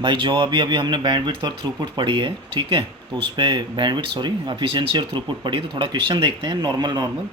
भाई जो अभी अभी हमने बैंडविड्थ और थ्रूपुट पढ़ी है, ठीक है, तो उस पर बैंडविड्थ सॉरी एफिशिएंसी और थ्रूपुट पढ़ी है, तो थोड़ा क्वेश्चन देखते हैं नॉर्मल नॉर्मल।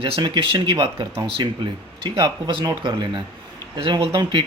जैसे मैं क्वेश्चन की बात करता हूँ सिंपली, ठीक है, आपको बस नोट कर लेना है। जैसे मैं बोलता हूँ टी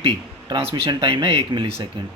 ट्रांसमिशन टाइम है 1 मिली सेकेंड।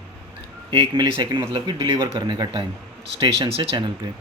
1 मिली सेकेंड मतलब कि डिलीवर करने का टाइम स्टेशन से चैनल पे।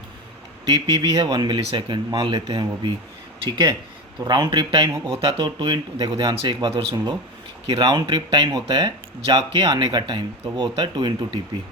टी भी है 1 मिली सेकेंड, मान लेते हैं वो भी, ठीक है। तो राउंड ट्रिप टाइम होता तो टू इंटू, देखो ध्यान से एक बात और सुन लो, कि राउंड ट्रिप टाइम होता है जाके आने का टाइम, तो वो होता है 2 इंटू टी।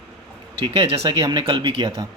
ठीक है, जैसा कि हमने कल भी किया था,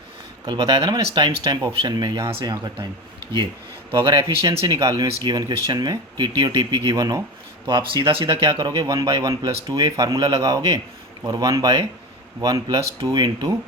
कल बताया था ना मैंने टाइम स्टैम्प ऑप्शन में, यहाँ से यहाँ का टाइम ये। तो अगर एफिशिएंसी निकालनी हो इस गिवन क्वेश्चन में, टी और टी गिवन हो, तो आप सीधा सीधा क्या करोगे, 1/1+2a फार्मूला लगाओगे, और 1/1+2 इंटू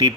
टी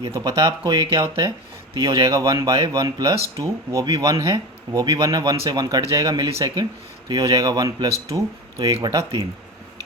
ये तो पता है आपको ये क्या होता है। तो ये हो जाएगा 1/1+2, वो भी 1 है, वो भी 1 है, 1 से 1 कट जाएगा मिली सेकेंड, तो ये हो जाएगा 1+2, तो 1/3।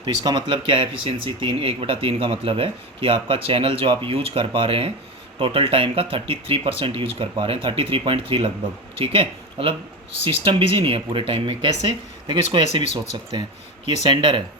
तो इसका मतलब क्या है, एफिशिएंसी 3, 1/3 का मतलब है कि आपका चैनल जो आप यूज कर पा रहे हैं टोटल टाइम का 33% यूज कर पा रहे हैं, 33.3 लगभग, ठीक है। मतलब सिस्टम बिजी नहीं है पूरे टाइम में। कैसे, देखो इसको ऐसे भी सोच सकते हैं कि ये सेंडर है,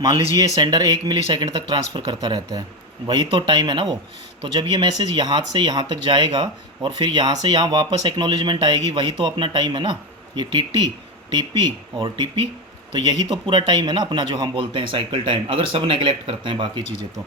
मान लीजिए ये सेंडर 1 मिली सेकेंड तक ट्रांसफ़र करता रहता है, वही तो टाइम है ना वो। तो जब ये मैसेज यहाँ से यहाँ तक जाएगा और फिर यहाँ से यहाँ वापस एक्नॉलेजमेंट आएगी, वही तो अपना टाइम है ना, ये टीपी और टीपी। तो यही तो पूरा टाइम है ना अपना, जो हम बोलते हैं साइकिल टाइम, अगर सब नेगलेक्ट करते हैं बाकी चीज़ें तो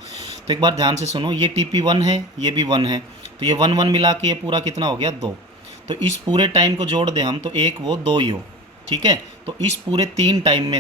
एक बार ध्यान से सुनो, ये TP1 है, ये भी 1 है, तो ये 1 1 मिला के ये पूरा कितना हो गया, 2। तो इस पूरे टाइम को जोड़ दें हम तो एक वो दो ही हो, ठीक है। तो इस पूरे 3 टाइम में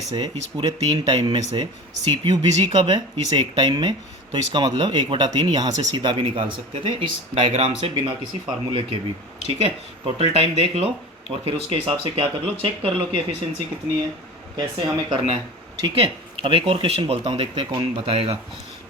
से CPU बिजी कब है, इस एक टाइम में। तो इसका मतलब 1/3 यहाँ से सीधा भी निकाल सकते थे इस डायग्राम से, बिना किसी फार्मूले के भी, ठीक है। टोटल टाइम देख लो और फिर उसके हिसाब से क्या कर लो, चेक कर लो कि एफिशिएंसी कितनी है, कैसे हमें करना है, ठीक है। अब एक और क्वेश्चन बोलता हूँ, देखते हैं कौन बताएगा,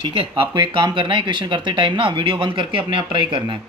ठीक है। आपको एक काम करना है, क्वेश्चन करते टाइम ना वीडियो बंद करके अपने आप ट्राई करना है,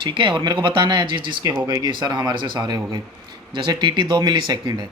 ठीक है, और मेरे को बताना है जिसके हो गए कि सर हमारे से सारे हो गए। जैसे टी 2 मिली सेकेंड है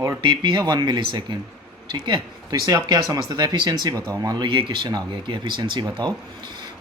और टीपी है 1 मिली सेकेंड, ठीक है। तो इससे आप क्या समझते थे, एफिशिएंसी बताओ। मान लो ये क्वेश्चन आ गया कि एफिशिएंसी बताओ,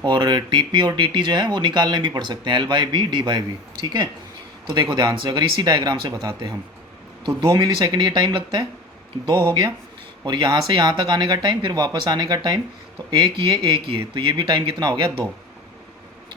और टीपी और टीटी जो है वो निकालने भी पड़ सकते हैं, L/B D/V, ठीक है। तो देखो ध्यान से, अगर इसी डायग्राम से बताते हम, तो 2 मिली सेकेंड ये टाइम लगता है, 2 हो गया, और यहाँ से यहाँ तक आने का टाइम, फिर वापस आने का टाइम, तो एक ये, तो ये भी टाइम कितना हो गया, 2।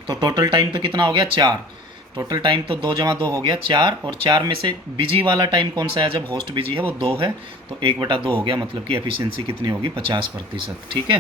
तो टोटल टाइम तो कितना हो गया, 4। टोटल टाइम तो 2 + 2 हो गया 4, और 4 में से बिजी वाला टाइम कौन सा है, जब होस्ट बिजी है वो 2 है, तो 1/2 हो गया, मतलब कि एफिशिएंसी कितनी होगी, 50%, ठीक है।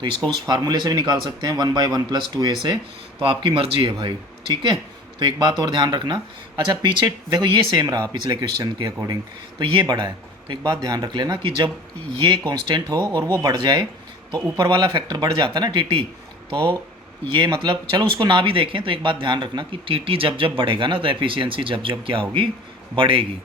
तो इसको उस फार्मूले से भी निकाल सकते हैं 1/1+2a से, तो आपकी मर्जी है भाई, ठीक है। तो एक बात और ध्यान रखना, अच्छा पीछे देखो ये सेम रहा पिछले क्वेश्चन के अकॉर्डिंग, तो ये बढ़ा है। तो एक बात ध्यान रख लेना कि जब ये कांस्टेंट हो और वो बढ़ जाए, तो ऊपर वाला फैक्टर बढ़ जाता है ना टी, तो ये मतलब चलो उसको ना भी देखें, तो एक बात ध्यान रखना कि टी जब जब बढ़ेगा ना, तो एफिशिएंसी जब जब क्या होगी, बढ़ेगी।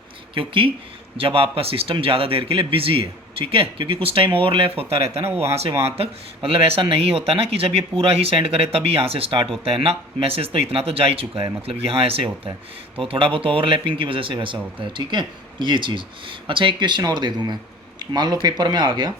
क्योंकि जब आपका सिस्टम ज़्यादा देर के लिए बिजी है, ठीक है, क्योंकि कुछ टाइम ओवरलैप होता रहता है ना, वो वहाँ से वहाँ तक, मतलब ऐसा नहीं होता ना कि जब ये पूरा ही सेंड करे तभी यहाँ से स्टार्ट होता है ना, मैसेज तो इतना तो जा ही चुका है, मतलब यहाँ ऐसे होता है। तो थोड़ा बहुत ओवरलैपिंग की वजह से वैसा होता है, ठीक है, ये चीज़। अच्छा एक क्वेश्चन और दे दूँ मैं, मान लो पेपर में आ गया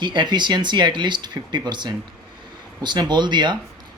कि एफिशिएंसी एटलीस्ट 50%, उसने बोल दिया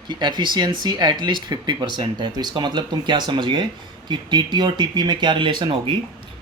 कि एफिशिएंसी एटलीस्ट 50% है, तो इसका मतलब तुम क्या समझ गए कि टीटी और टीपी में क्या रिलेशन होगी,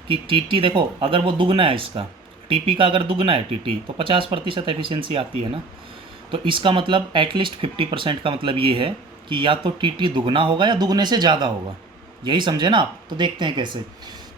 कि टीटी देखो अगर वो दुगना है इसका, टीपी का अगर दुगना है टीटी, तो 50% एफिशिएंसी आती है ना। तो इसका मतलब एटलीस्ट 50% का मतलब ये है कि या तो टीटी दुगना होगा या दुगने से ज़्यादा होगा, यही समझे ना आप। तो देखते हैं कैसे।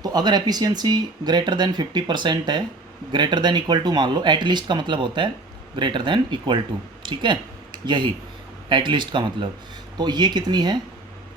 तो अगर एफिशिएंसी ग्रेटर देन 50% है, ग्रेटर देन इक्वल टू, मान लो एटलीस्ट का मतलब होता है ग्रेटर देन इक्वल टू, ठीक है, यही एटलीस्ट का मतलब। तो ये कितनी है,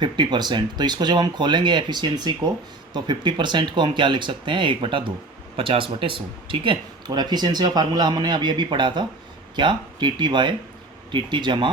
50%। तो इसको जब हम खोलेंगे एफिशिएंसी को, तो 50% को हम क्या लिख सकते हैं, 1/2, 50/100, ठीक है। और एफिशिएंसी का फार्मूला हमने अभी अभी पढ़ा था, क्या, टी जमा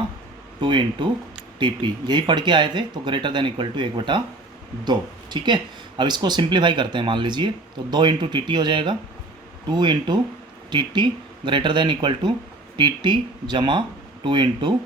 2 × TP, यही पढ़ के आए थे। तो ग्रेटर देन इक्वल टू 1/2, ठीक है। अब इसको सिंप्लीफाई करते हैं, मान लीजिए, तो 2 × TT हो जाएगा, 2 × TT greater than equal to TT जमा 2 ×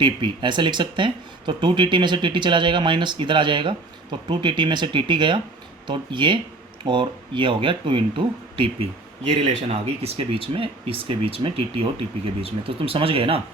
TP, ऐसे लिख सकते हैं। तो 2 TT में से TT चला जाएगा, माइनस इधर आ जाएगा, तो 2 TT में से TT गया, तो ये और ये हो गया 2 × TP। ये रिलेशन आ गई किसके बीच में, इसके बीच में, TT और TP के बीच में। तो तुम समझ गए ना,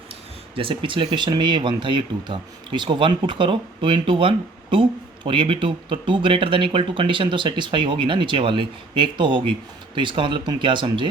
जैसे पिछले क्वेश्चन में ये 1 था, ये 2 था, तो इसको 1 पुट करो, 2 × 1 2, और ये भी 2, तो 2 greater than equal to condition तो सेटिस्फाई होगी ना, नीचे वाले एक तो होगी। तो इसका मतलब तुम क्या समझे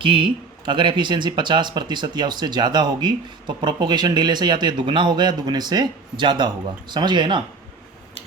कि अगर एफिशिएंसी 50% या उससे ज़्यादा होगी तो प्रोपोगेशन डिले से या तो ये दुगना होगा या दुगने से ज़्यादा होगा। समझ गए ना,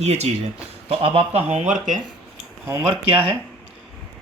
ये चीज़ है। तो अब आपका होमवर्क है, होमवर्क क्या है,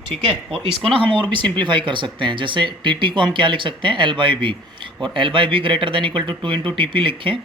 ठीक है। और इसको ना हम और भी सिंप्लीफाई कर सकते हैं। जैसे टी टी को हम क्या लिख सकते हैं, एल बाई बी, और L by B greater than equal to 2 into T P लिखें।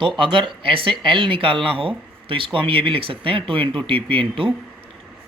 तो अगर ऐसे एल निकालना हो तो इसको हम ये भी लिख सकते हैं 2 into T P into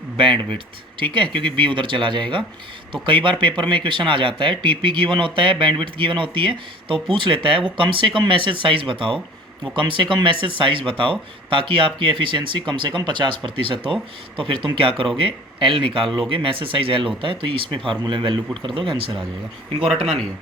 band width, ठीक है, क्योंकि बी उधर चला जाएगा। तो कई बार पेपर में क्वेश्चन आ जाता है, टीपी गिवन होता है, बैंड विड्थ गिवन होती है, तो पूछ लेता है वो कम से कम मैसेज साइज़ बताओ, वो कम से कम मैसेज साइज़ बताओ ताकि आपकी एफिशिएंसी कम से कम 50% हो। तो फिर तुम क्या करोगे, एल निकाल लोगे, मैसेज साइज़ एल होता है, तो इसमें फार्मूले में वैल्यू पुट कर दोगे, आंसर आ जाएगा। इनको रटना नहीं है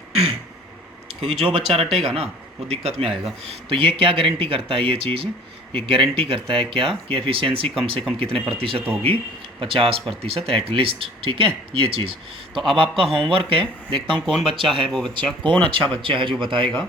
क्योंकि जो बच्चा रटेगा ना वो दिक्कत में आएगा। तो ये क्या गारंटी करता है, ये चीज़ ये गारंटी करता है क्या कि एफिशिएंसी कम से कम कितने प्रतिशत होगी, 50% एटलीस्ट, ठीक है, ये चीज़। तो अब आपका होमवर्क है, देखता हूँ कौन बच्चा है, वो बच्चा कौन अच्छा बच्चा है जो बताएगा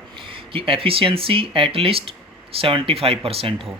कि एफिशिएंसी एटलीस्ट 75% हो,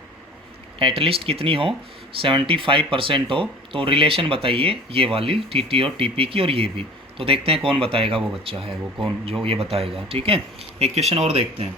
एटलीस्ट कितनी हो, 75% हो। तो रिलेशन बताइए ये वाली टी टी और टी पी की और ये भी। तो देखते हैं कौन बताएगा, वो बच्चा है वो कौन जो ये बताएगा, ठीक है। एक क्वेश्चन और देखते हैं।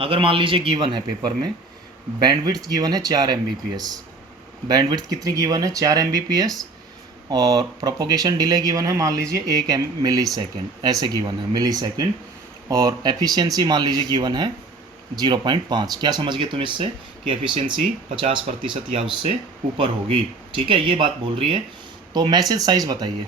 अगर मान लीजिए गिवन है पेपर में, बैंडविड्थ गिवन है 4 Mbps, बैंडविड्थ कितनी गिवन है, 4 Mbps, और प्रोपोगेशन डिले गिवन है मान लीजिए 1 मिली सेकेंड, ऐसे गिवन है मिली सेकेंड, और एफिशिएंसी मान लीजिए गिवन है 0.5। क्या समझ गए तुम इससे कि एफिशिएंसी 50% या उससे ऊपर होगी, ठीक है, ये बात बोल रही है। तो मैसेज साइज़ बताइए,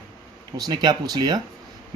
उसने क्या पूछ लिया,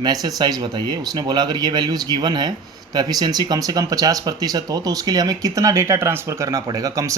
मैसेज साइज़ बताइए। उसने बोला अगर ये वैल्यूज़ गिवन है तो एफिशिएंसी कम से कम 50% हो, तो उसके लिए हमें कितना डेटा ट्रांसफ़र करना पड़ेगा, कम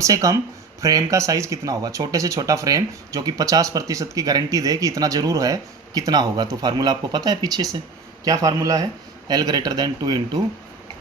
से कम फ्रेम का साइज़ कितना होगा, छोटे से छोटा फ्रेम जो कि 50% की गारंटी दे कि इतना ज़रूर है, कितना होगा। तो फार्मूला आपको पता है पीछे से, क्या फार्मूला है, L greater than 2 into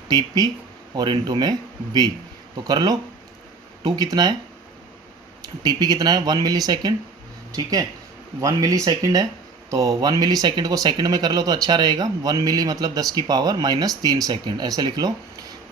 T P और इंटू में बी। तो कर लो, 2 कितना है, टी पी कितना है, 1 मिली सेकेंड, ठीक है, 1 मिली सेकेंड है। तो 1 मिली सेकेंड को सेकंड में कर लो तो अच्छा रहेगा, 1 मिली मतलब 10 की पावर -3 सेकेंड, ऐसे लिख लो।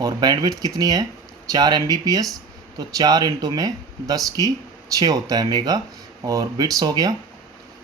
और बैंडविड्थ कितनी है, 4 Mbps, तो 4 इंटू में 10 की 6 होता है मेगा, और बिट्स हो गया,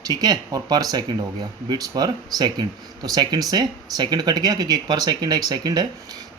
ठीक है, और पर सेकंड हो गया, बिट्स पर सेकंड। तो सेकंड से सेकंड कट गया क्योंकि एक पर सेकंड है, एक सेकंड है।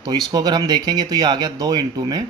तो इसको अगर हम देखेंगे तो ये आ गया 2 इंटू में,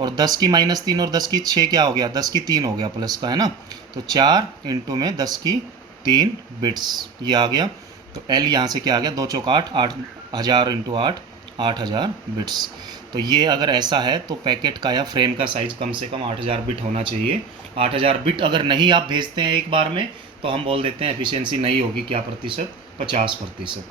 और 10 की -3 और 10 की 6 क्या हो गया, 10 की 3 हो गया प्लस का, है ना। तो 4 इंटू में 10 की 3 बिट्स, ये आ गया। तो एल यहाँ से क्या आ गया, 2 चौक 8, 8000 इंटू 8, 8000 बिट्स। तो ये अगर ऐसा है तो पैकेट का या फ्रेम का साइज़ कम से कम 8000 बिट होना चाहिए। 8000 बिट अगर नहीं आप भेजते हैं एक बार में तो हम बोल देते हैं एफिशिएंसी नहीं होगी, क्या प्रतिशत, 50%।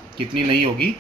कितनी नहीं होगी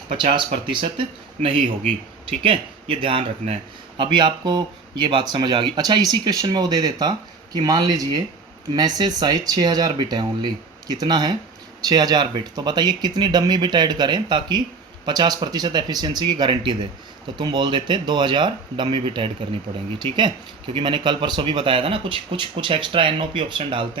50% नहीं होगी, ठीक है, ये ध्यान रखना है। अभी आपको ये बात समझ आ गई। अच्छा, इसी क्वेश्चन में वो दे देता कि मान लीजिए मैसेज साइज 6000 बिट है ओनली, कितना है, 6000 बिट। तो बताइए कितनी डमी बिट ऐड करें ताकि 50% एफिशिएंसी की गारंटी दे। तो तुम बोल देते 2000 डमी बिट ऐड करनी पड़ेंगी, ठीक है, क्योंकि मैंने कल परसों भी बताया था ना, कुछ एक्स्ट्रा एनओपी ऑप्शन डालते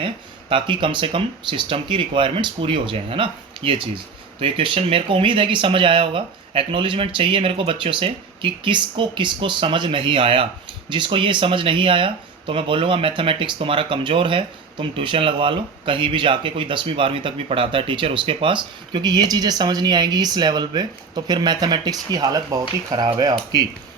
हैं ताकि कम से कम सिस्टम की रिक्वायरमेंट्स पूरी हो जाए, है ना, ये चीज़। तो ये क्वेश्चन मेरे को उम्मीद है कि समझ आया होगा। एक्नॉलेजमेंट चाहिए मेरे को बच्चों से कि किसको किसको समझ नहीं आया। जिसको ये समझ नहीं आया तो मैं बोलूँगा मैथमेटिक्स तुम्हारा कमज़ोर है, तुम ट्यूशन लगवा लो कहीं भी जाके, कोई 10वीं 12वीं तक भी पढ़ाता है टीचर उसके पास, क्योंकि ये चीज़ें समझ नहीं आएंगी इस लेवल पे तो फिर मैथमेटिक्स की हालत बहुत ही ख़राब है आपकी,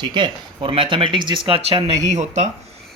ठीक है। और मैथमेटिक्स जिसका अच्छा नहीं होता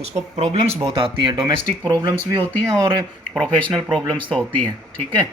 उसको प्रॉब्लम्स बहुत आती हैं, डोमेस्टिक प्रॉब्लम्स भी होती हैं और प्रोफेशनल प्रॉब्लम्स तो होती हैं, ठीक है।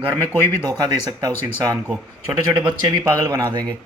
घर में कोई भी धोखा दे सकता है उस इंसान को, छोटे छोटे बच्चे भी पागल बना देंगे।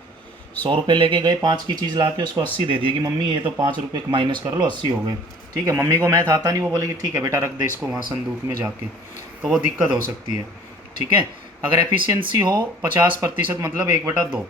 100 रुपये लेके गए 5 की चीज़ ला के उसको 80 दे दिए कि मम्मी ये तो 5 रुपये माइनस कर लो 80 हो गए, ठीक है। मम्मी को मैथ आता नहीं, वो बोलेगी ठीक है बेटा रख दे इसको वहाँ संदूक में जाके, तो वो दिक्कत हो सकती है, ठीक है। अगर एफिशिएंसी हो 50% मतलब 1/2,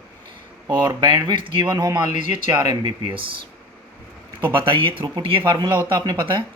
और बैंडविड्थ गिवन हो मान लीजिए 4 Mbps, तो बताइए थ्रूपुट, ये फार्मूला होता है आपने पता है।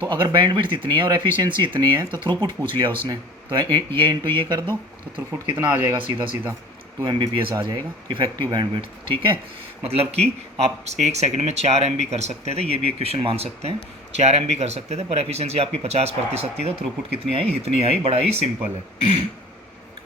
तो अगर बैंडविड्थ इतनी है और एफिशिएंसी इतनी है तो थ्रूपुट पूछ लिया उसने, तो ये इंटू ये कर दो तो थ्रूपुट कितना आ जाएगा, सीधा सीधा 2 Mbps आ जाएगा इफेक्टिव बैंडविड्थ, ठीक है। मतलब कि आप 1 सेकंड में 4 MB कर सकते थे, ये भी एक क्वेश्चन मान सकते हैं, 4 MB कर सकते थे, पर एफिशिएंसी आपकी 50% थी तो थ्रूपुट कितनी आई, इतनी आई, बड़ा ही सिंपल है।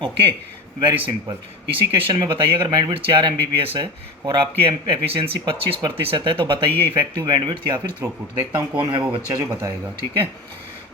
Okay, very simple. इसी क्वेश्चन में बताइए अगर बैंडविड्थ 4 Mbps है और आपकी एफिशिएंसी 25% है तो बताइए इफेक्टिव बैंडविड्थ या फिर थ्रूपुट। देखता हूँ कौन है वो बच्चा जो बताएगा, ठीक है।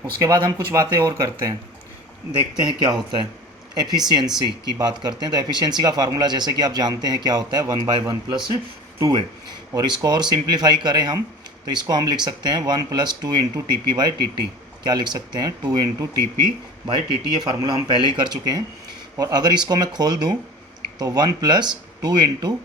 उसके बाद हम कुछ बातें और करते हैं, देखते हैं क्या होता है। एफिशिएंसी की बात करते हैं तो एफिशिएंसी का फार्मूला जैसे कि आप जानते हैं क्या होता है, 1/1 + 2 है। और इसको और सिंप्लीफाई करें हम तो इसको हम लिख सकते हैं 1 + 2 × TP/TT। क्या लिख सकते हैं, 2 × TP/TT। ये फार्मूला हम पहले ही कर चुके हैं। और अगर इसको मैं खोल दूँ तो 1 + 2 ×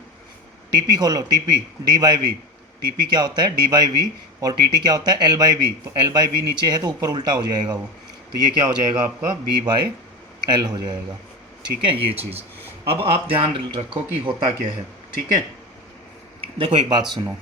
TP खोलो, TP D/V। TP क्या होता है, D/V। और TT क्या होता है, L/V। तो L/V नीचे है तो ऊपर उल्टा हो जाएगा वो, तो ये क्या हो जाएगा आपका B/L हो जाएगा। ठीक है, ये चीज़ अब आप ध्यान रखो कि होता क्या है। ठीक है, देखो एक बात सुनो,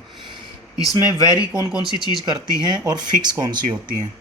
इसमें वेरी कौन कौन सी चीज़ करती हैं और फिक्स कौन सी होती हैं।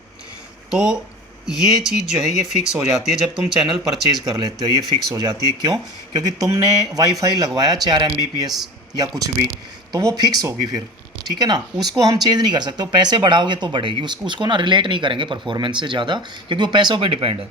तो ये चीज़ जो है ये फिक्स हो जाती है जब तुम चैनल परचेज कर लेते हो, ये फिक्स हो जाती है। क्यों? क्योंकि तुमने वाईफाई लगवाया 4 Mbps या कुछ भी, तो वो फिक्स होगी फिर। ठीक है ना, उसको हम चेंज नहीं कर सकते। वो पैसे बढ़ाओगे तो बढ़ेगी, उसको ना रिलेट नहीं करेंगे परफॉर्मेंस से ज़्यादा, क्योंकि वो पैसों पे डिपेंड है।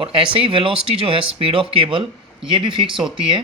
और ऐसे ही वेलोसिटी जो है, स्पीड ऑफ केबल, ये भी फिक्स होती है,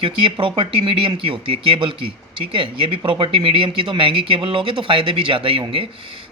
क्योंकि ये प्रॉपर्टी मीडियम की होती है केबल की। ठीक है, ये भी प्रॉपर्टी मीडियम की, तो महंगी केबल लोगे तो फ़ायदे भी ज़्यादा ही होंगे।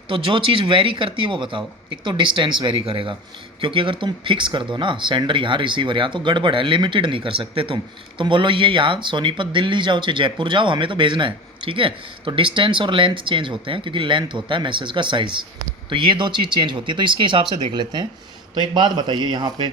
तो जो चीज़ वेरी करती है वो बताओ। एक तो डिस्टेंस वेरी करेगा, क्योंकि अगर तुम फिक्स कर दो ना सेंडर यहाँ रिसीवर यहाँ, तो गड़बड़ है, लिमिटेड नहीं कर सकते तुम बोलो ये यहाँ सोनीपत दिल्ली जाओ चाहे जयपुर जाओ, हमें तो भेजना है। ठीक है, तो डिस्टेंस और लेंथ चेंज होते हैं, क्योंकि लेंथ होता है मैसेज का साइज़। तो ये दो चीज़ चेंज होती है, तो इसके हिसाब से देख लेते हैं। तो एक बात बताइए यहाँ पे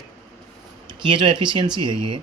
कि ये जो एफिशिएंसी है ये,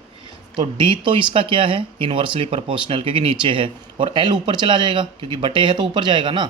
तो डी तो इसका क्या है, इन्वर्सली प्रोपोर्शनल, क्योंकि नीचे है। और एल ऊपर चला जाएगा, क्योंकि बटे है तो ऊपर जाएगा ना।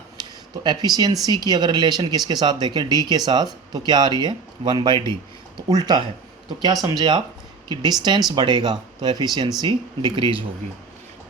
तो एफिशिएंसी की अगर रिलेशन किसके साथ देखें, डी के साथ, तो क्या आ रही है 1/D। तो उल्टा है। तो क्या समझे आप कि डिस्टेंस बढ़ेगा तो एफिशिएंसी डिक्रीज होगी।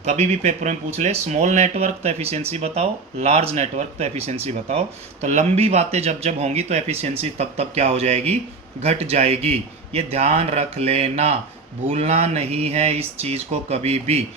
कभी भी पेपर में पूछ ले, स्मॉल नेटवर्क तो एफिशिएंसी बताओ, लार्ज नेटवर्क तो एफिशिएंसी बताओ। तो लंबी बातें जब जब होंगी तो एफिशिएंसी तब तब क्या हो जाएगी, घट जाएगी। ये ध्यान रख लेना, भूलना नहीं है इस चीज़ को कभी भी।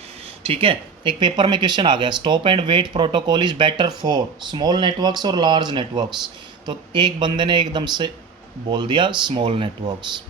ठीक है, एक पेपर में क्वेश्चन आ गया, stop and wait protocol is better for small networks और लार्ज नेटवर्क्स। तो एक बंदे ने एकदम से बोल दिया स्मॉल नेटवर्क्स।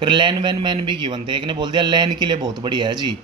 फिर लैन वैन मैन भी गिवन थे, एक ने बोल दिया लैन के लिए बहुत बढ़िया है जी।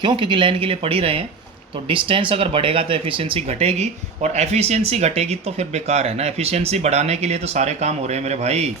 क्यों? क्योंकि लैन के लिए पढ़ ही रहे हैं। तो डिस्टेंस अगर बढ़ेगा तो एफिशिएंसी घटेगी, और एफिशिएंसी घटेगी तो फिर बेकार है ना। एफिशिएंसी बढ़ाने के लिए तो सारे काम हो रहे हैं मेरे भाई,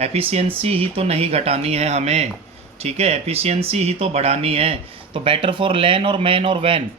एफिशिएंसी ही तो नहीं घटानी है हमें। ठीक है, एफिशिएंसी ही तो बढ़ानी है। तो बेटर फॉर लैन और मैन और वैन,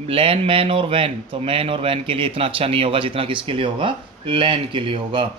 लैन मैन और वैन, तो मैन और वैन के लिए इतना अच्छा नहीं होगा जितना किसके लिए होगा, लैन के लिए होगा।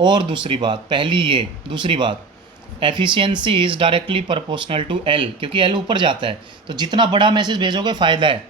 और दूसरी बात, पहली ये, दूसरी बात, efficiency is directly proportional to L, क्योंकि एल ऊपर जाता है। तो जितना बड़ा मैसेज भेजोगे फ़ायदा है।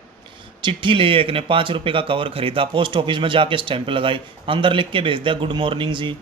चिट्ठी ली एक ने, 5 रुपये का कवर खरीदा, पोस्ट ऑफिस में जाके स्टैंप लगाई, अंदर लिख के भेज दिया गुड मॉर्निंग जी।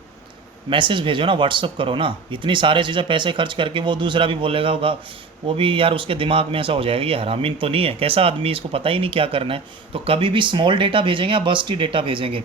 मैसेज भेजो ना, व्हाट्सअप करो ना। इतनी सारी चीज़ें पैसे खर्च करके वो दूसरा भी बोलेगा होगा, वो भी यार उसके दिमाग में ऐसा हो जाएगा ये हरामीन तो नहीं है, कैसा आदमी, इसको पता ही नहीं क्या करना है। तो कभी भी स्मॉल डेटा भेजेंगे या बस्टी डेटा भेजेंगे,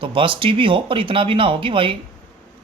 तो बस्टी भी हो पर इतना भी ना हो कि भाई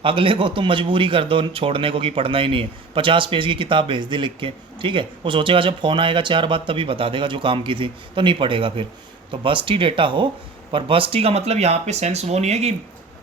अगले को तुम मजबूरी कर दो छोड़ने को कि पढ़ना ही नहीं है। 50 पेज की किताब भेज दी लिख के, ठीक है, वो सोचेगा जब फ़ोन आएगा 4 बात तभी बता देगा जो काम की थी, तो नहीं पढ़ेगा फिर। तो बस्टी डेटा हो, पर बस्टी का मतलब यहाँ पे सेंस वो नहीं है कि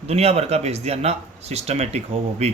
दुनिया भर का भेज दिया ना, सिस्टमेटिक हो वो भी।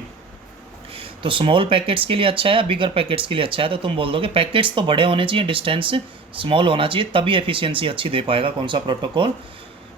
तो स्मॉल पैकेट्स के लिए अच्छा है या बिगर पैकेट्स के लिए अच्छा है, तो तुम बोल दोगे पैकेट्स तो बड़े होने चाहिए, डिस्टेंस स्मॉल होना चाहिए, तभी एफिशिएंसी अच्छी दे पाएगा कौन सा protocol,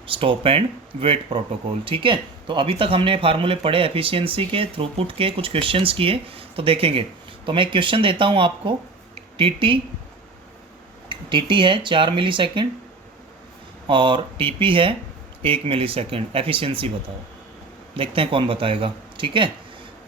stop and wait protocol. ठीक है, तो अभी तक हमने फार्मूले पढ़े एफिशिएंसी के, थ्रूपुट के, कुछ क्वेश्चंस किए, तो देखेंगे। तो मैं एक क्वेश्चन देता हूँ आपको, टीटी है 4 मिलीसेकंड और टीपी है 1 मिलीसेकंड, एफिशिएंसी बताओ। देखते हैं कौन बताएगा। ठीक है,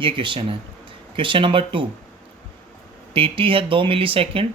ये क्वेश्चन है। क्वेश्चन नंबर 2, टीटी है 2 मिलीसेकंड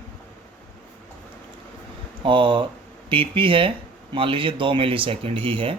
और टीपी है मान लीजिए 2 मिलीसेकंड ही है,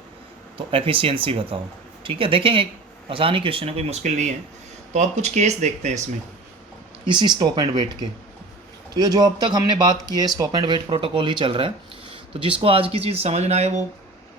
तो एफिशिएंसी बताओ। ठीक है, देखेंगे, एक आसानी क्वेश्चन है, कोई मुश्किल नहीं है। तो अब कुछ केस देखते हैं इसमें, इसी स्टॉप एंड वेट के। तो ये जो अब तक हमने बात की है स्टॉप एंड वेट प्रोटोकॉल ही चल रहा है। तो जिसको आज की चीज़ समझ ना आए वो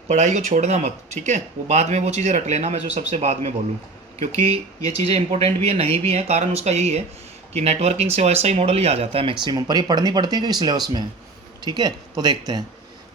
पढ़ाई को छोड़ना मत, ठीक है, वो बाद में वो चीज़ें रख लेना, मैं जो सबसे बाद में बोलूँ, क्योंकि ये चीज़ें इंपॉर्टेंट भी है नहीं भी है। कारण उसका यही है कि नेटवर्किंग से वैसा ही मॉडल ही आ जाता है मैक्सिमम, पर ये पढ़नी पड़ती है क्योंकि सिलेबस में है। ठीक है, तो देखते हैं।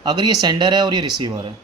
अगर ये सेंडर है और ये रिसीवर है,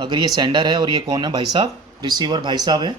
अगर ये सेंडर है और ये कौन है भाई साहब, रिसीवर भाई साहब है,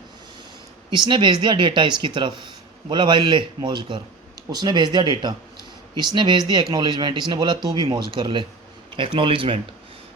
इसने भेज दिया डेटा इसकी तरफ, बोला भाई ले मौज कर, उसने भेज दिया डेटा, इसने भेज दिया एक्नॉलेजमेंट, इसने बोला तू भी मौज कर ले, एक्नॉलेजमेंट।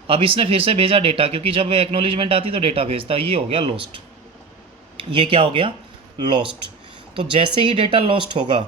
अब इसने फिर से भेजा डेटा, क्योंकि जब एक्नॉलेजमेंट आती तो डेटा भेजता, ये हो गया लॉस्ट। ये क्या हो गया, लॉस्ट। तो जैसे ही डेटा लॉस्ट होगा,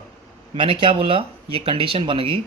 मैंने क्या बोला, ये कंडीशन बन गई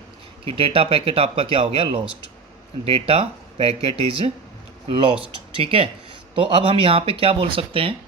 कि डेटा पैकेट आपका क्या हो गया, lost, data packet is lost. ठीक है, तो अब हम यहाँ पे क्या बोल सकते हैं,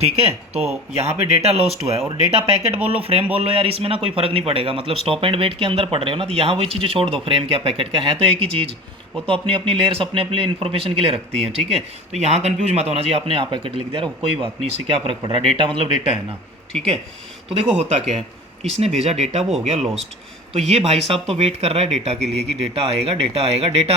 ठीक है, तो यहाँ पे डेटा लॉस्ट हुआ है, और डेटा पैकेट बोल लो, फ्रेम बोल लो यार, इसमें ना कोई फर्क नहीं पड़ेगा, मतलब स्टॉप एंड वेट के अंदर पढ़ रहे हो ना, तो यहाँ वही चीज़ें छोड़ दो, फ्रेम क्या पैकेट क्या है, तो एक ही चीज़, वो तो अपनी अपनी लेयर्स अपने अपने इन्फॉर्मेशन के लिए रखती हैं। ठीक है, तो यहाँ कंफ्यूज मत होना जी, आपने यहाँ पैकेट लिख दिया, कोई बात नहीं, इससे क्या फ़र्क पड़ रहा है, डेटा मतलब डेटा है ना। ठीक है, तो देखो होता क्या है, इसने भेजा डेटा, वो हो गया लॉस्ट, तो ये भाई साहब तो वेट कर रहा है डेटा के लिए कि डेटा आएगा डेटा आएगा डेटा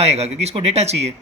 आएगा, क्योंकि इसको डेटा चाहिए,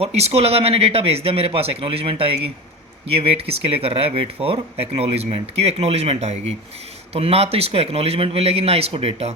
और इसको लगा मैंने डेटा भेज दिया, मेरे पास एक्नॉलेजमेंट आएगी। ये वेट किसके लिए कर रहा है, वेट फॉर एक्नॉलेजमेंट, कि एक्नॉलेजमेंट आएगी, तो ना तो इसको एक्नॉलेजमेंट मिलेगी ना इसको डेटा,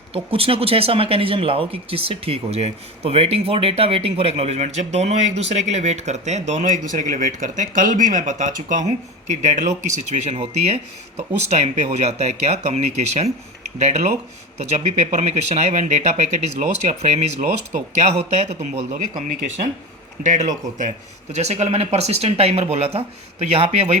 तो कुछ ना कुछ ऐसा मैकेनिज्म लाओ कि जिससे ठीक हो जाए। तो waiting for data, waiting for acknowledgement, जब दोनों एक दूसरे के लिए वेट करते हैं, दोनों एक दूसरे के लिए वेट करते हैं, कल भी मैं बता चुका हूँ कि डेडलॉक की सिचुएशन होती है, तो उस टाइम पे हो जाता है क्या, कम्युनिकेशन डेडलॉक। तो जब भी पेपर में क्वेश्चन आए when data packet is lost या फ्रेम इज लॉस्ट, तो क्या होता है, तो तुम बोल दोगे कम्युनिकेशन डेडलॉक होता है। तो जैसे कल मैंने परसिस्टेंट टाइमर बोला था, तो यहाँ पे वही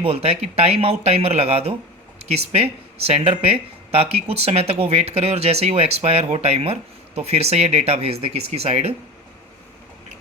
बोलता है कि टाइम आउट टाइमर लगा दो, किस पे, सेंडर पे, ताकि कुछ समय तक वो वेट करे, और जैसे ही वो एक्सपायर हो टाइमर, तो फिर से ये डेटा भेज दे किसकी साइड,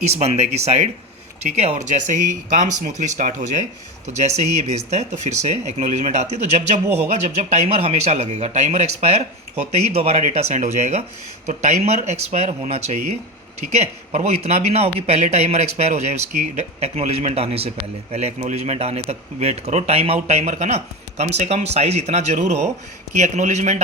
इस बंदे की साइड। ठीक है, और जैसे ही काम स्मूथली स्टार्ट हो जाए, तो जैसे ही ये भेजता है तो फिर से एक्नॉलेजमेंट आती है। तो जब जब वो होगा, जब जब टाइमर हमेशा लगेगा, टाइमर एक्सपायर होते ही दोबारा डेटा सेंड हो जाएगा, तो टाइमर एक्सपायर होना चाहिए। ठीक है, पर वो इतना भी ना हो कि पहले टाइमर एक्सपायर हो जाए उसकी एक्नॉलेजमेंट आने से पहले, पहले एक्नॉलेजमेंट आने तक वेट करो। टाइम आउट टाइमर का ना कम से कम साइज़ इतना ज़रूर हो कि एक्नॉलेजमेंट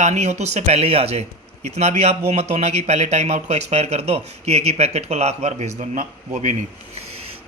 आनी हो तो उससे पहले ही आ जाए। इतना भी आप वो मत होना कि पहले टाइम आउट को एक्सपायर कर दो कि एक ही पैकेट को लाख बार भेज दो ना, वो भी नहीं।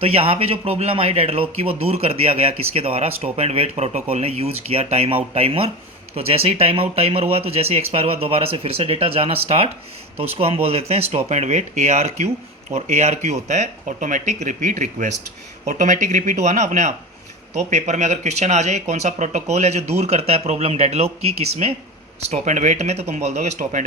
तो यहाँ पे जो प्रॉब्लम आई डेडलॉक की, वो दूर कर दिया गया किसके द्वारा, स्टॉप एंड वेट प्रोटोकॉल ने यूज़ किया टाइम आउट टाइमर। तो जैसे ही टाइम आउट टाइमर हुआ, तो जैसे ही एक्सपायर हुआ दोबारा से फिर से डेटा जाना स्टार्ट, तो उसको हम बोल देते हैं स्टॉप एंड वेट, ARQ। और ARQ होता है automatic repeat request. Automatic repeat हुआ ना अपने आप, तो पेपर में अगर क्वेश्चन आ जाए कौन सा प्रोटोकॉल है जो दूर करता है प्रॉब्लम डेडलॉक की, किस में, स्टॉप एंड वेट में, तो तुम बोल दोगे stop and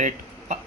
wait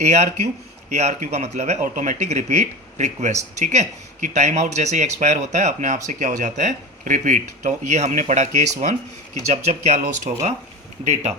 ARQ। ARQ का मतलब है ऑटोमेटिक रिपीट रिक्वेस्ट। ठीक है, कि टाइम आउट जैसे ही एक्सपायर होता है अपने आप से क्या हो जाता है, रिपीट। तो ये हमने पढ़ा केस 1 कि जब जब क्या लॉस्ट होगा, डेटा।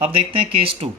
अब देखते हैं केस 2।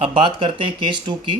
अब बात करते हैं केस 2 की।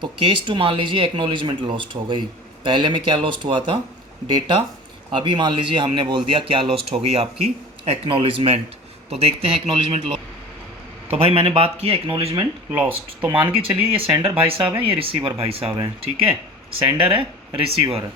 तो केस 2 मान लीजिए एक्नॉलेजमेंट लॉस्ट हो गई, पहले में क्या लॉस्ट हुआ था, डेटा, अभी मान लीजिए हमने बोल दिया क्या लॉस्ट हो गई, आपकी एक्नॉलेजमेंट। तो देखते हैं एक्नॉलेजमेंट लॉस्ट। तो भाई मैंने बात की एक्नॉलेजमेंट लॉस्ट, तो मान के चलिए ये सेंडर भाई साहब हैं, ये रिसीवर भाई साहब हैं। ठीक है, सेंडर है, रिसीवर है।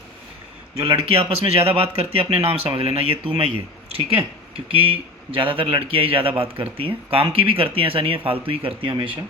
जो लड़की आपस में ज़्यादा बात करती है अपने नाम समझ लेना, ये तू मैं ये। ठीक है, क्योंकि ज़्यादातर लड़कियाँ ही ज़्यादा बात करती हैं, काम की भी करती हैं, ऐसा नहीं है फालतू ही करती हैं हमेशा।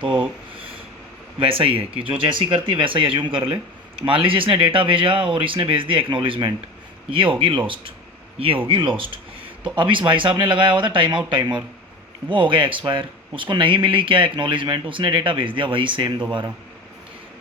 तो वैसा ही है कि जो जैसी करती है वैसा ही एज्यूम कर ले। मान लीजिए इसने डेटा भेजा और इसने भेज दिया एक्नॉलेजमेंट, ये होगी लॉस्ट, ये होगी लॉस्ट। तो अब इस भाई साहब ने लगाया हुआ था टाइम आउट टाइमर, वो हो गया एक्सपायर, उसको नहीं मिली क्या एक्नॉलेजमेंट, उसने डेटा भेज दिया वही सेम दोबारा,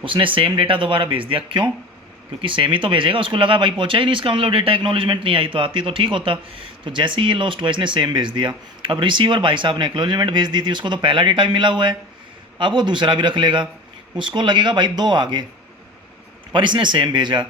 उसने सेम डेटा दोबारा भेज दिया। क्यों, क्योंकि सेम ही तो भेजेगा, उसको लगा भाई पहुंचा ही नहीं, इसका मतलब डेटा एक्नॉलेजमेंट नहीं आई, तो आती तो ठीक होता। तो जैसे ही ये लॉस्ट हुआ इसने सेम भेज दिया। अब रिसीवर भाई साहब ने एक्नॉलेजमेंट भेज दी थी, उसको तो पहला डेटा भी मिला हुआ है, अब वो दूसरा भी रख लेगा, उसको लगेगा भाई दो आगे, पर इसने सेम भेजा।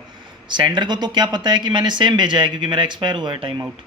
सेंडर को तो क्या पता है कि मैंने सेम भेजा है क्योंकि मेरा एक्सपायर हुआ है टाइम आउट,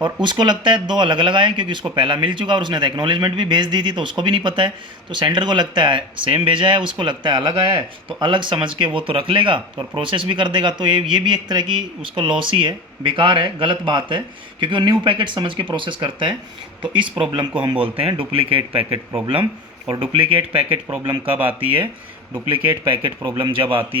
और उसको लगता है दो अलग अलग आए क्योंकि उसको पहला मिल चुका और उसने तो एक्नॉलेजमेंट भी भेज दी थी, तो उसको भी नहीं पता है। तो सेंडर को लगता है सेम भेजा है, उसको लगता है अलग आया है, तो अलग समझ के वो तो रख लेगा और प्रोसेस भी कर देगा। तो ये भी एक तरह की उसको लॉस ही है, बेकार है, गलत बात है, क्योंकि वो न्यू पैकेट समझ के प्रोसेस करता है। तो इस प्रॉब्लम को हम बोलते हैं डुप्लीकेट पैकेट प्रॉब्लम। और डुप्लीकेट पैकेट प्रॉब्लम कब आती है, डुप्लीकेट पैकेट प्रॉब्लम जब आती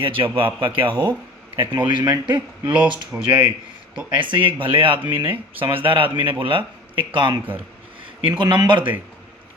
है जब आपका क्या हो, एक्नॉलेजमेंट लॉस्ट हो जाए। तो ऐसे ही एक भले आदमी ने, समझदार आदमी ने बोला एक काम कर, इनको नंबर दे,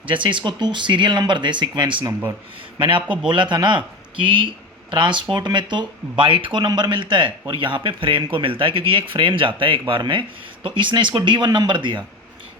जैसे इसको तू सीरियल नंबर दे, सीक्वेंस नंबर। मैंने आपको बोला था ना कि ट्रांसपोर्ट में तो बाइट को नंबर मिलता है और यहाँ पे फ्रेम को मिलता है, क्योंकि एक फ्रेम जाता है एक बार में। तो इसने इसको D1 नंबर दिया,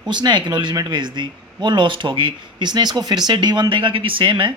उसने एक्नॉलेजमेंट भेज दी, वो लॉस्ट होगी। इसने इसको फिर से D1 देगा क्योंकि सेम है,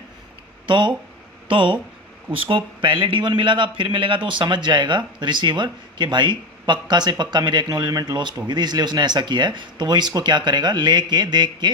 तो उसको पहले D1 मिला था, फिर मिलेगा, तो वो समझ जाएगा रिसीवर कि भाई पक्का से पक्का मेरी एक्नॉलेजमेंट लॉस्ट होगी थी, इसलिए उसने ऐसा किया है। तो वो इसको क्या करेगा, लेके देख के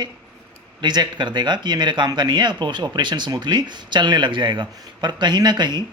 रिजेक्ट कर देगा कि ये मेरे काम का नहीं है, ऑपरेशन स्मूथली चलने लग जाएगा। पर कहीं ना कहीं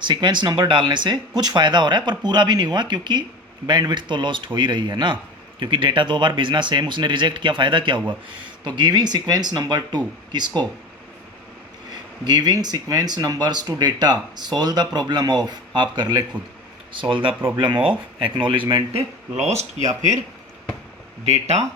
सीक्वेंस नंबर डालने से कुछ फ़ायदा हो रहा है, पर पूरा भी नहीं हुआ, क्योंकि बैंडविड्थ तो लॉस्ट हो ही रही है ना। क्योंकि डेटा 2 बार भेजना सेम उसने रिजेक्ट किया, फ़ायदा क्या हुआ। तो गिविंग सीक्वेंस नंबर 2 किसको, giving sequence numbers to data solve the problem of, आप कर ले खुद, solve the problem of acknowledgement lost या फिर डेटा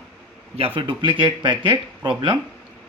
या फिर डुप्लीकेट पैकेट प्रॉब्लम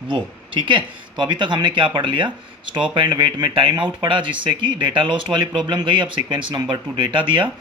वो, ठीक है। तो अभी तक हमने क्या पढ़ लिया, स्टॉप एंड वेट में टाइम आउट पढ़ा जिससे कि डेटा लॉस्ट वाली प्रॉब्लम गई। अब सीक्वेंस नंबर 2 डेटा दिया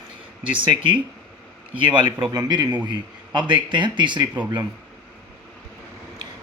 जिससे कि ये वाली प्रॉब्लम भी रिमूव हुई। अब देखते हैं तीसरी प्रॉब्लम,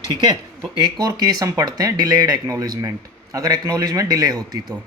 ठीक है। तो एक और केस हम पढ़ते हैं, डिलेड एक्नॉलेजमेंट। अगर एक्नॉलेजमेंट डिले होती तो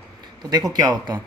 देखो क्या होता।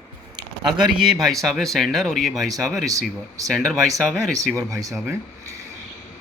अगर ये भाई साहब है सेंडर और ये भाई साहब है रिसीवर, सेंडर भाई साहब है, रिसीवर भाई साहब है,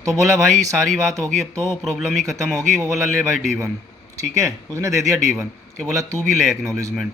तो बोला भाई सारी बात होगी, अब तो प्रॉब्लम ही ख़त्म होगी। वो बोला ले भाई D1, ठीक है, उसने दे दिया D1 कि बोला तू भी ले एक्नॉलेजमेंट।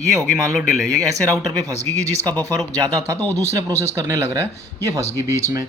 ये होगी मान लो डिले, ये ऐसे राउटर पे फंस गई कि जिसका बफर ज़्यादा था तो वो दूसरे प्रोसेस करने लग रहा है, ये फंस गई बीच में,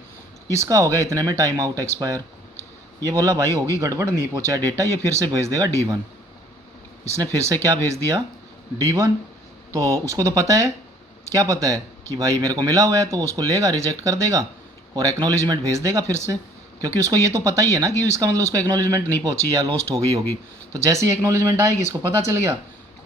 इसका हो गया इतने में टाइम आउट एक्सपायर। ये बोला भाई होगी गड़बड़, नहीं पहुँचा डेटा, ये फिर से भेज देगा D1। इसने फिर से क्या भेज दिया D1। तो उसको तो पता है, क्या पता है कि भाई मेरे को मिला हुआ है, तो उसको लेगा, रिजेक्ट कर देगा और एक्नॉलेजमेंट भेज देगा फिर से, क्योंकि उसको ये तो पता ही है ना कि इसका मतलब उसको एक्नॉलेजमेंट नहीं पहुंची या लॉस्ट हो गई होगी। तो जैसे ही एक्नॉलेजमेंट आएगी इसको पता चल गया,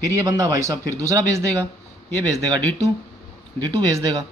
फिर ये बंदा भाई साहब फिर दूसरा भेज देगा, ये भेज देगा D2 भेज देगा,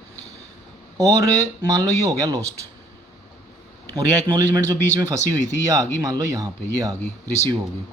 और मान लो ये हो गया लॉस्ट, और ये एक्नॉलेजमेंट जो बीच में फंसी हुई थी ये आ गई, मान लो यहाँ पे ये आ गई, रिसीव हो गई।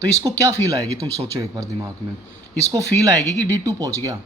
तो इसको क्या फील आएगी, तुम सोचो एक बार दिमाग में। इसको फील आएगी कि D2 पहुँच गया,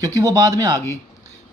क्योंकि वो बाद में आ गई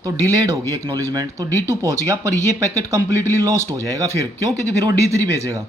तो डिलेड होगी एक्नॉलेजमेंट, तो D2 पहुंच गया, पर ये पैकेट कंप्लीटली लॉस्ट हो जाएगा फिर, क्यों, क्योंकि फिर वो D3 भेजेगा।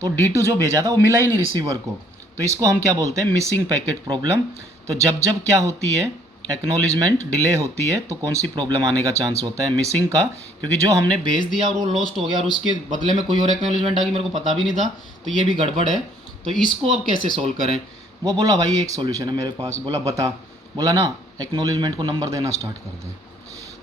तो D2 जो भेजा था वो मिला ही नहीं रिसीवर को, तो इसको हम क्या बोलते हैं, मिसिंग पैकेट प्रॉब्लम। तो जब जब क्या होती है, एक्नॉलेजमेंट डिले होती है, तो कौन सी प्रॉब्लम आने का चांस होता है, मिसिंग का, क्योंकि जो हमने भेज दिया और वो लॉस्ट हो गया और उसके बदले में कोई और एक्नॉलेजमेंट आ गई, मेरे को पता भी नहीं था, तो ये भी गड़बड़ है। तो इसको अब कैसे सोल्व करें। वो बोला भाई एक सोल्यूशन है मेरे पास। बोला बता। बोला ना एक्नॉलेजमेंट को नंबर देना स्टार्ट कर दे।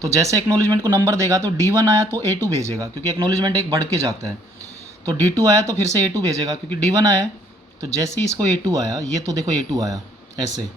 तो जैसे एक्नॉलेजमेंट को नंबर देगा तो D1 आया तो A2 भेजेगा, क्योंकि एक्नॉलेजमेंट एक बढ़ के जाता है। तो D2 आया तो फिर से A2 भेजेगा, क्योंकि D1 आया। तो जैसे ही इसको A2 आया, ये तो देखो A2 आया ऐसे,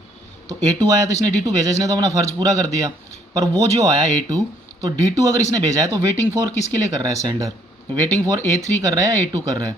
तो A2 आया तो इसने D2 भेजा, इसने तो अपना फ़र्ज पूरा कर दिया। पर वो जो आया A2, तो D2 अगर इसने भेजा है तो वेटिंग फॉर किसके लिए कर रहा है, सेंडर वेटिंग फॉर A3 कर रहा है या A2 कर रहा है।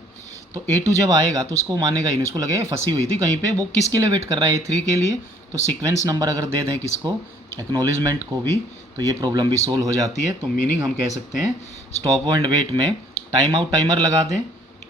तो A2 जब आएगा तो उसको मानेगा ही नहीं, उसको लगेगा फंसी हुई थी कहीं पे, वो किसके लिए वेट कर रहा है, A3 के लिए। तो सीक्वेंस नंबर अगर दे दें किसको, एक्नॉलेजमेंट को भी, तो ये प्रॉब्लम भी सोल्व हो जाती है। तो मीनिंग हम कह सकते हैं स्टॉप एंड वेट में टाइम आउट टाइमर लगा दें,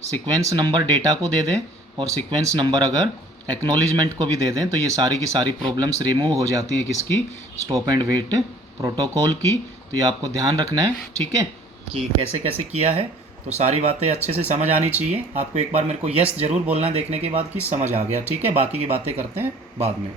सीक्वेंस नंबर डेटा को दे दें, और सीक्वेंस नंबर अगर एक्नॉलेजमेंट को भी दे दें, तो ये सारी की सारी प्रॉब्लम्स रिमूव हो जाती हैं किसकी, स्टॉप एंड वेट प्रोटोकॉल की। तो ये आपको ध्यान रखना है, ठीक है, कि कैसे कैसे किया है। तो सारी बातें अच्छे से समझ आनी चाहिए आपको। एक बार मेरे को यस ज़रूर बोलना है देखने के बाद कि समझ आ गया, ठीक है। बाकी की बातें करते हैं बाद में।